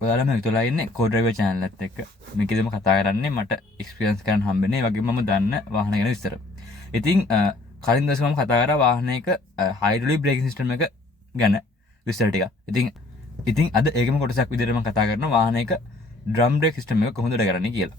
ඔයාලා මේ තුලා ඉන්නේ කෝඩ්‍රයිවර් channel එකත් එක්ක. මේකෙදිම කතා කරන්නේ මට එක්ස්පීරියන්ස් කරන්න හම්බෙන්නේ ඒ වගේම මම දන්න වාහන ගැන විස්තර. ඉතින් කලින් දවසේ මම කතා කරා වාහනයක හයිඩ්‍රොලික් බ්‍රේකින් සිස්ටම් එක ගැන විස්තර ටිකක්. ඉතින් අද ඒකම කොටසක් විදිහට මම කතා කරනවා වාහනයක ඩ්‍රම් බ්‍රේක් සිස්ටම් එක කොහොමද වැඩ කරන්නේ කියලා.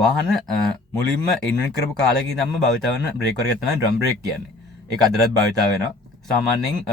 වාහන මුලින්ම ඉන්වෙන්ට් කරපු කාලෙක ඉඳන්ම භාවිත වෙන බ්‍රේක් වර්ගයක් තමයි ඩ්‍රම් බ්‍රේක් කියන්නේ. ඒක අදටත් භාවිත වෙනවා. සාමාන්‍යයෙන්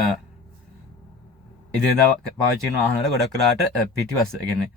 ඉදිරියදා පාවිච්චි කරන වාහනවල ගොඩක් වෙලාවට පිටිපස්ස කියන්නේ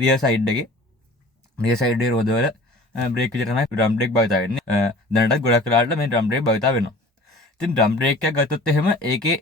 රියර් සයිඩ් එකේ රෝදවල බ්‍රේක් විදිහට තමයි ඩ්‍රම් බ්‍රේක් භාවිත වෙන්නේ. දැනටත් ගොඩක් වෙලාවට මේ ඩ්‍රම් බ්‍රේක් භාවිත වෙනවා. ඉතින් ඩ්‍රම් බ්‍රේක් එකක් ගත්තොත් එහෙම ඒකේ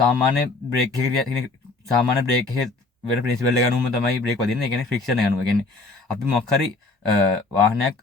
සාමාන්‍ය බ්‍රේක් එකේ වෙන ප්‍රින්සිපල් එක අනුවම තමයි බ්‍රේක් වදින්නේ. ඒ කියන්නේ ෆ්‍රික්ෂන් එක අනුව. ඒ කියන්නේ අපි මොකක් හරි වාහනයක්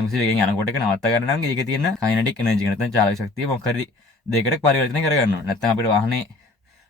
යම්කිසි වෙගකින් යනකොට ඒක නවත්ත ගන්න නම් ඒකේ තියෙන කයිනටික් එනර්ජි එක නැත්නම් චාලක ශක්තිය මොකක් හරි දෙයකට පරිවර්තනය කරගන්න ඕනේ. නැත්නම් අපිට වාහනේ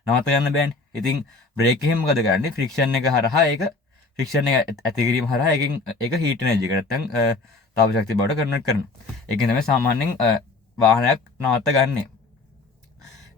නවත්ත ගන්න බෑනේ. ඉතින් බ්‍රේක් එකෙන් මොකද කරන්නේ? ෆ්‍රික්ෂන් එක හරහා ෆ්‍රික්ෂන් එක ඇති කිරීම හරහා ඒක හීට් එනර්ජි එක නැත්නම් තාප ශක්තිය බවට කන්වර්ට් කරනවා. ඒකෙන් තමයි සාමාන්‍යයෙන් වාහනයක් නවත්ත ගන්නෙ.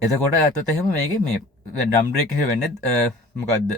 එතකොට ඇත්තට එහෙම මේකේ මේ ඩ්‍රම් බ්‍රේක් එක වෙන්නේ මොකද්ද?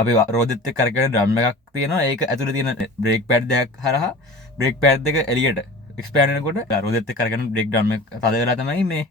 අපි රෝදෙත් එක්ක කරගෙන ඩ්‍රම් එකක් තියෙනවා. ඒක ඇතුලේ තියෙන බ්‍රේක් පැඩ් දෙකක් හරහා බ්‍රේක් පැඩ් දෙක එළියට එක්ස්පෑන්ඩ් වෙනකොට රෝදෙත් එක්ක කරගෙන බ්‍රේක් ඩ්‍රම් එක තද වෙලා තමයි මේ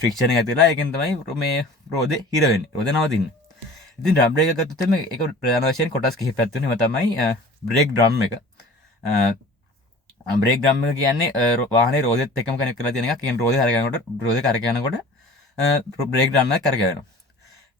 ෆ්‍රික්ෂන් එක ඇති වෙලා ඒකෙන් තමයි මේ රෝදේ හිර වෙන්නේ. රෝදේ නවතින්නේ. ඉතින් ඩ්‍රම් බ්‍රේක් එක ගත්තොත් එimhe ඒක ප්‍රධාන වශයෙන් කොටස් කිහිපයක් තියෙනවා. තමයි බ්‍රේක් ඩ්‍රම් එක. බ්‍රේක් ඩ්‍රම් එක කියන්නේ වාහනේ රෝදෙත් එක්කම කනෙක්ට් කරලා තියෙන එකක්. කියන්නේ රෝදේ කරගෙනකොට බ්‍රේක් ඩ්‍රම් එක කරගෙනවා.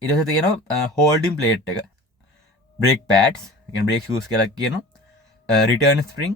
ඊට පස්සේ තියෙනවා හෝල්ඩින් ප්ලේට් එක. බ්‍රේක් පෑඩ්ස් කියන්නේ බ්‍රේක් ෂූස් කියලා කියනවා. රිටර්න් ස්ප්‍රින්ග්,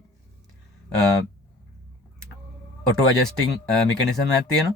ඔටෝ ඇඩ්ජස්ටිං මෙකනිසම් එකක් තියෙනවා.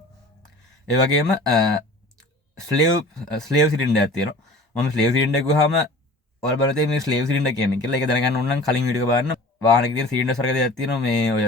ඒ වගේම ස්ලේව් සිලින්ඩර් එකක් තියෙනවා. මම ස්ලේව් සිලින්ඩර් ගහම ඔයාලා බලතේ මේ ස්ලේව් සිලින්ඩර් කියන්නේ කියලා. ඒක දැනගන්න ඕන නම් කලින් වීඩියෝ එක බලන්න. වාහනයේ තියෙන සිලින්ඩර්ස් වර්ග දෙකක් තියෙනවා මේ ඔය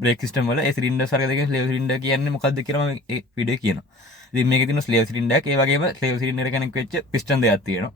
බ්‍රේක් සිස්ටම් වල. ඒ සිලින්ඩර්ස් වර්ග දෙකෙන් ස්ලේව් සිලින්ඩර් කියන්නේ මොකක්ද කියලා මම මේ වීඩියෝ කියනවා. ඉතින් මේකේ තියෙන ස්ලේව් සිලින්ඩර් එක ඒ වගේම ස්ලේව් සිලින්ඩර් එක කනෙක්ට් වෙච්ච පිස්ටන් දෙකක් තියෙනවා.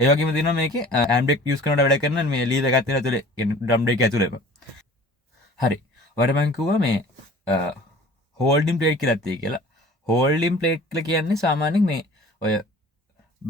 ඒ වගේම තියෙනවා මේකේ හෑන්ඩ් බ්‍රේක් යූස් කරනකොට වැඩ කරන මේ ලීවර් එකක් තියෙන ඇතුලේ කියන්නේ ඩ්‍රම් බ්‍රේක් ඇතුලේම. හරි. වර මම කිව්වා මේ හෝල්ඩින් ප්ලේට් කියලා තියෙයි කියලා. හෝල්ඩින් ප්ලේට් කියලා කියන්නේ සාමාන්‍යයෙන් මේ ඔය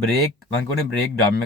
බ්‍රේක් මම කියන්නේ බ්‍රේක් ඩ්‍රම්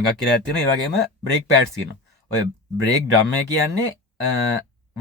එකක් කියලා තියෙනවා. ඒ වගේම බ්‍රේක් පෑඩ්ස් තියෙනවා. ඔය බ්‍රේක් ඩ්‍රම් එක කියන්නේ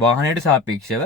වාහනයට සාපේක්ෂව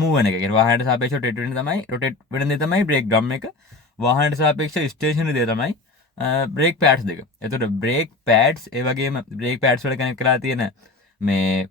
මූව් වෙන එක. කියන්නේ වාහනයට සාපේක්ෂව රොටේට් වෙන දේ තමයි බ්‍රේක් ඩ්‍රම් එක. වාහනයට සාපේක්ෂව ස්ටේෂනරි දේ තමයි බ්‍රේක් පෑඩ්ස් දෙක. එතකොට බ්‍රේක් පෑඩ්ස් ඒ වගේම බ්‍රේක් පෑඩ්ස් වල කනෙක්ට් කරලා තියෙන මේ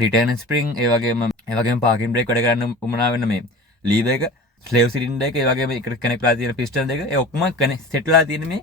රිටර්න් ස්ප්‍රින්ග් ඒ වගේම පාකින් බ්‍රේක් වැඩ කරන්න උමනා වෙන මේ ලීවර් එක, ස්ලේව් සිලින්ඩර් එක, ඒ වගේම එකට කනෙක්ට් කරලා තියෙන පිස්ටන් දෙක ඒ ඔක්කොම සෙට්ලා තියෙන මේ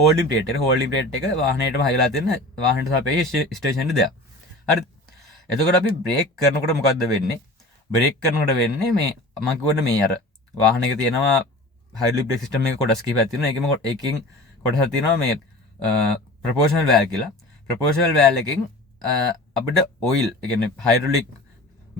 හෝල්ඩින් ප්ලේට් එක. හෝල්ඩින් ප්ලේට් එක වාහනයටම හයිලා තියෙන වාහනයට සාපේක්ෂව ස්ටේෂනරි දෙයක්. හරි. එතකොට අපි බ්‍රේක් කරනකොට මොකද්ද වෙන්නේ? බ්‍රේක් කරනකොට වෙන්නේ මේ මම කියවනේ මේ අර වාහනයක තියෙනවා හයිඩ්‍රොලික් බ්‍රේක් සිස්ටම් එක කොටස් කිහිපයක් තියෙනවා. ඒකෙන් කොටසක් තියෙනවා මේ ප්‍රොපෝෂනල් වැල්ව් කියලා. ප්‍රොපෝෂනල් වැල්ව් එකෙන් අපිට ඔයිල් ඒ කියන්නේ හයිඩ්‍රොලික්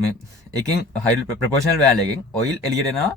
මේ එකෙන් ප්‍රොපෝෂනල් වැල්ව් එකෙන් ඔයිල් එළියට එනවා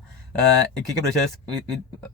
එක ප්‍රෙෂර්ස්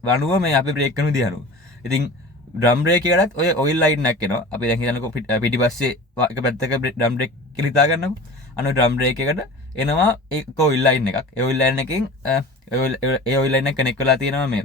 වනුව මේ අපි බ්‍රේක් කරන විදිහ අනුව. ඉතින් ඩ්‍රම් බ්‍රේක් එකටත් ඔය ඔයිල් ලයින් එකක් එනවා. අපි දැන් හිතන්නකෝ පිටිපස්සේ එක පැත්තක ඩ්‍රම් බ්‍රේක් කියලා හිතා ගන්නකෝ. අනු ඩ්‍රම් බ්‍රේක් එකට එනවා ඒක ඔයිල් ලයින් එකක්. ඒ ඔයිල් ලයින් එකෙන් ඒ ඔයිල් ලයින් එක කනෙක්ට් කරලා තියෙනවා මේ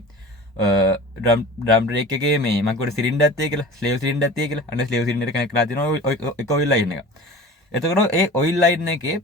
ඩ්‍රම් බ්‍රේක් එකේ මේ මම කිව්වේ සිලින්ඩර් එකක් තියෙයි කියලා. ස්ලේව් සිලින්ඩර් එකක් තියෙයි කියලා. අන්න ස්ලේව් සිලින්ඩර් එක කනෙක්ට් කරලා තියෙනවා ඒක ඔයිල් ලයින් එක. එතකොට ඒ ඔයිල් ලයින් එකේ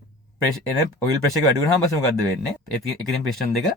ඔයිල් ප්‍රෙෂර් එක වැඩි වුණාම පස්සේ මොකද්ද වෙන්නේ? ඒකෙන් පිස්ටන් දෙක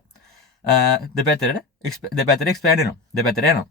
දෙපැත්තට එක්ස්පෑන්ඩ් වෙනවා. දෙපැත්තට යනවා.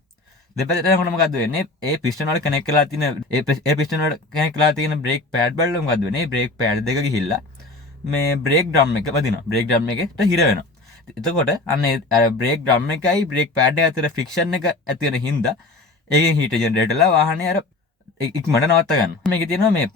දෙපැත්තට යනකොට මොකද්ද වෙන්නේ? ඒ පිස්ටන් වල කනෙක්ට් කරලා තියෙන ඒ පිස්ටන් වල කනෙක්ට් කරලා තියෙන බ්‍රේක් පෑඩ් වල මොකද්ද වෙන්නේ? මේ බ්‍රේක් පෑඩ් දෙක ගිහිල්ලා මේ බ්‍රේක් ඩ්‍රම් එක වදිනවා. බ්‍රේක් ඩ්‍රම් එකට හිර වෙනවා. එතකොට අන්න අර බ්‍රේක් ඩ්‍රම් එකයි බ්‍රේක් පෑඩ් එක අතර ෆ්‍රික්ෂන් එක ඇති වෙන හින්දා ඒකෙන් හීට් ජෙනරේට් වෙලා වාහනේ අර ඉක්මනට නවත්ත ගන්නවා. මේකේ තියෙනවා මේ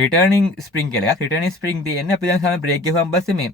රිටර්නින් ස්ප්‍රින්ග් කියලා එකක්. රිටර්නින් ස්ප්‍රින්ග් තියෙන්නේ අපි දැන් සාමාන්‍ය බ්‍රේක් ගහුවාන් පස්සේ මේ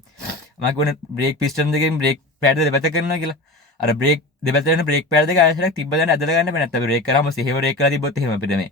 මම කියන්නේ බ්‍රේක් පිස්ටන් දෙකෙන් බ්‍රේක් පෑඩ් දෙපැත්ත කරනවා කියලා. අර බ්‍රේක් දෙපැත්ත වෙන බ්‍රේක් පෑඩ් දෙක ආයෙත් තිබ්බ දැන ඇදලා ගන්න බෑ. නැත්නම් බ්‍රේක් කරාම සිහිව බ්‍රේක් කරලා තිබ්බොත් එහෙම අපිට මේ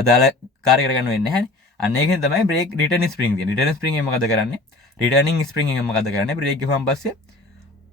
අදාළ කාර්ය කරගන්න වෙන්නේ නැහැනේ. අන්න ඒකෙන් තමයි බ්‍රේක් රිටර්නින් ස්ප්‍රින්ග් තියෙන්නේ. රිටර්නින් ස්ප්‍රින්ග් එක මොකද කරන්නේ? රිටර්නින් ස්ප්‍රින්ග් එක මොකද කරන්නේ? බ්‍රේක් ගහුවාන් පස්සේ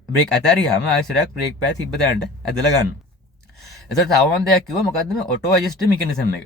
බ්‍රේක් අතරියාම ආයෙත් බ්‍රේක් පෑඩ් තිබ්බ දැනට ඇදලා ගන්නවා. එතකොට තව මම දෙයක් කිව්වා මොකද්ද මේ ඔටෝ ඇඩ්ජස්ට් මෙකනිසම් එක.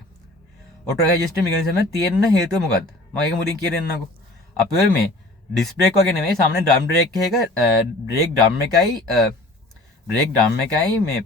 ඔටෝ ඇඩ්ජස්ට් මෙකනිසම් එක තියෙන හේතුව මොකද්ද? මම ඒක මුලින් කියන්නම්කෝ. අපි ඔය මේ ඩිස්ක් බ්‍රේක් වගේ නෙමෙයි සාමාන්‍ය ඩ්‍රම් බ්‍රේක් එකක බ්‍රේක් ඩ්‍රම් එකයි මේ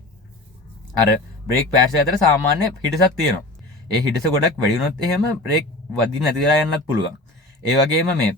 අර බ්‍රේක් පෑඩ්ස් අතර සාමාන්‍ය හිටසක් තියෙනවා. ඒ හිටස ගොඩක් වැඩි වුණොත් එහෙම බ්‍රේක් වදින්න නැති වෙලා යන්නත් පුළුවන්. ඒ වගේම මේ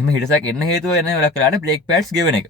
එම හිටසක් එන්න හේතුව එන්න වෙලා කරාට බ්‍රේක් පෑඩ්ස් ගෙවන එක.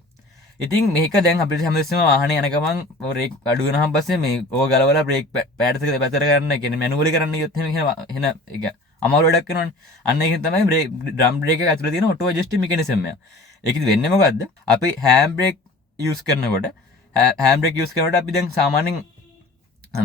ඉතින් මේක දැන් අපිට හැමතිස්සෙම වාහනේ යන ගමන් බ්‍රේක් අඩු වෙනහම පස්සේ මේ ඕක ගලවලා බ්‍රේක් පෑඩ්ස් එක දෙපැත්තට කරන්න කියන්නේ මැනුවලි කරන්න ගියොත් එහෙම ඒක අමාරු වැඩක් කරනවනේ. අන්න ඒකෙන් තමයි ඩ්‍රම් බ්‍රේක් එක ඇතුලේ තියෙන ඔටෝ ඇඩ්ජස්ටිං මෙකැනිසම් එක. ඒකෙදි වෙන්නේ මොකද්ද? අපි හෑන්ඩ් බ්‍රේක් යූස් කරනකොට හෑන්ඩ් බ්‍රේක් යූස් කරනකොට අපි දැන් සාමාන්‍යයෙන්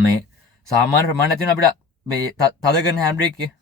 මේ සාමාන්‍ය ප්‍රමාණයක් තියෙන අපිට මේ තද කරන හෑන්ඩ් බ්‍රේක් එක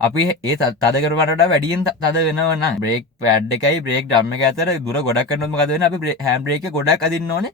අපි ඒ තද කරනවට වැඩියෙන් තද වෙනවා නම් බ්‍රේක් පෑඩ් එකයි බ්‍රේක් ඩ්‍රම් එක අතර දුර ගොඩක් කරනොත් මොකද වෙන්නේ? අපි හෑන්ඩ් බ්‍රේක් එක ගොඩක් අදින්න ඕනේ.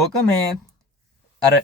ඕක මේ අර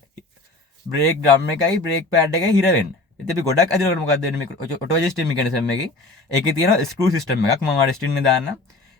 බ්‍රේක් ඩ්‍රම් එකයි බ්‍රේක් පෑඩ් එකයි හිර වෙන්න. ඉතින් අපි ගොඩක් අදිනකොට මොකද වෙන්නේ? මේ ඔටෝ ඇඩ්ජස්ටිං මෙකැනිසම් එකේ ඒකේ තියෙන ස්ක්‍රූ සිස්ටම් එකක් මම අර ස්ටින් එක දාන්න.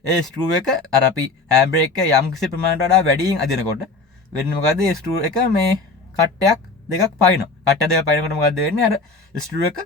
ඒ ස්ක්‍රූ එක අර අපි හෑන්ඩ් බ්‍රේක් එක යම් කිසි ප්‍රමාණයකට වඩා වැඩියෙන් අදිනකොට වෙන්නේ මොකද? ඒ ස්ක්‍රූ එක මේ කට්ටයක් දෙකක් පයින්නවා. කට්ට දෙක පයින්නකොට මොකද වෙන්නේ? අර ස්ක්‍රූ එක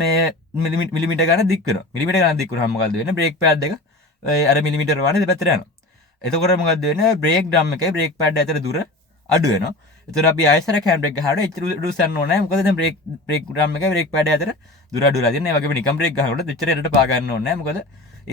මේ මිලිමීටර් ගන්න දික් වෙනවා. මිලිමීටර් ගන්න දික් වුණාම මොකද වෙන්නේ? බ්‍රේක් පෑඩ් එක අර මිලිමීටර් වань දෙපැත්තට යනවා. එතකොට මොකද වෙන්නේ? බ්‍රේක් ඩ්‍රම් එකයි බ්‍රේක් පෑඩ් අතර දුර අඩු වෙනවා. එතකොට අපි ආයෙසරක් හෑන්ඩ් බ්‍රේක් ගහනකොට එච්චර දුර යන්න ඕනේ නැහැ. මොකද දැන් බ්‍රේක් ඩ්‍රම් එකයි බ්‍රේක් පෑඩ් අතර දුර අඩු වෙලා තියෙනවා. ඒ වගේම නිකම් බ්‍රේක් ගහනකොට එච්චර එරට පා ගන්න ඕනේ නැහැ. මොකද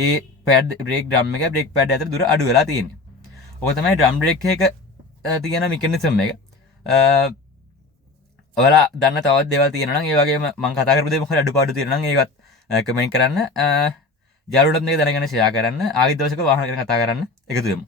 ඒ පෑඩ් බ්‍රේක් ඩ්‍රම් එකයි බ්‍රේක් පෑඩ් අතර දුර අඩු වෙලා තියෙන්නේ. ඔක තමයි ඩ්‍රම් බ්‍රේක් එක තියෙන මෙකැනිසම් එක. ඔයාලා දන්න තවත් දේවල් තියෙනවා නම් ඒ වගේම මම කතා කරපු දේ මොකද අඩුපාඩු තියෙනවා නම් ඒවත් කමෙන්ට් කරන්න. යාළුවොත් මේක දැනගෙන ෂෙයා කරන්න. ආයෙත් දවසක වාහන ගැන කතා කරන්න එකතු වෙමු.